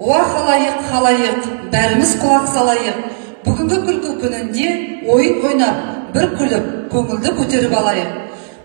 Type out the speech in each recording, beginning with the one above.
Уа халайық, бәріміз құлақ салайық. Бүгінгі күлкі күнінде ойын ойнап, бір күліп, көңілді көтеріп алайық.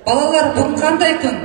Балалар, бүгін қандай күн?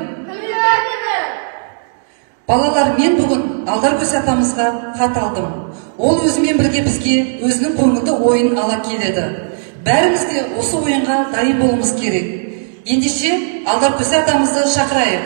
Балалар, мен бүгін Алдаркөсе атамызға хат алдым. Ол өзімен бірге бізге өзінің көңілді ойын ала келеді. Бәріміз де осы ойынға дайын болуымыз керек. Ендеше Алдаркөсе атамызды шақырайық.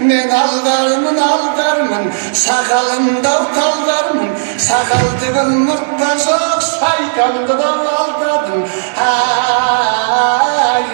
Men aldarmın, sakalımda utaldarmın, sakaldığın mutlacak, saykanımda da aldadım. Ay,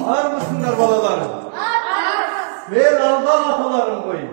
Var mısınlar balalar? Ben aldan atalarım koyayım.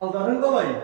Aldanın kolayım.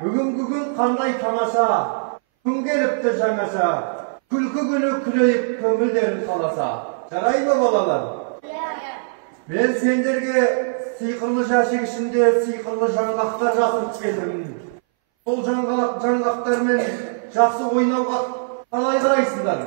Bugün kanday tamaşa. Gün gelip de жаңаша, күлкі күні күлейіп көңілдерін қаласа. Жарай ма балалар? Мен сендерге сиқырлы жәшік ішінде сиқырлы жаңғақтар жасырып келдім. Сол жаңғақтармен жақсы ойнауға қалай қарайсыңдар?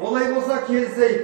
Олай болса келісейік.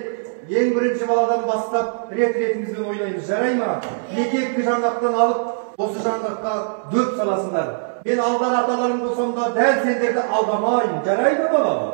Ең бірінші баладан бастап рет-ретімізбен ойнаймыз. Жарай ма? Екі жаңғақтан алып, осы жаңғаққа дөп саласыңдар. Ben Aldar atalarım olsam da dәл сендерді алдамайын. Жарай ма балалар?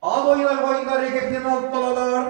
Ал ойындар еркектен алып балалар.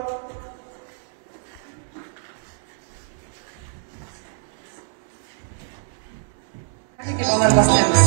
Hadi балалар, бастаймыз.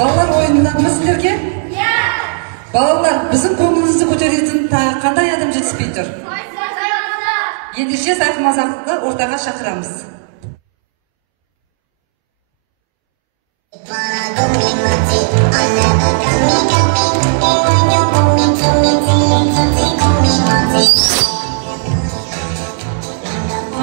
Балалар, ойындамыз сіздерге? Балалар, біздің көңіліңізді көтеретін тағы қандай адам жетіспей тұр? Ендеше Сайқымазақты ортаға шақырамыз.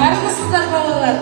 Армысыздар балалар?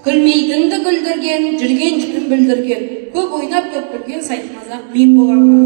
Күлмейтінді күлдірген, жүрген жүрін білдірген, көп ойнап көп білген Сайқымазақ мен боламын.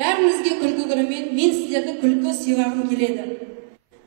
Бәріңізге күлкі күнімен мен сіздерді күлкі сыйлағым келеді.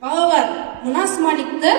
Балалар, мына смайликті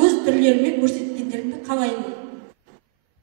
өз түрлерімен көрсеткендеріңді қалаймын.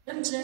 Бірінші.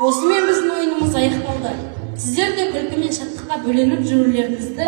Осымен біздің ойынымыз аяқталды. Сіздер де күлкі мен шаттыққа бөленіп жүрулеріңізді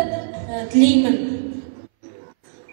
тілеймін.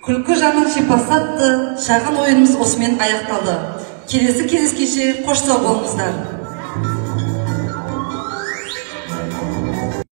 Күлкі жаның шипасы атты шағын ойынымыз осымен аяқталды. Келесі кездескенше қош сау болыңыздар.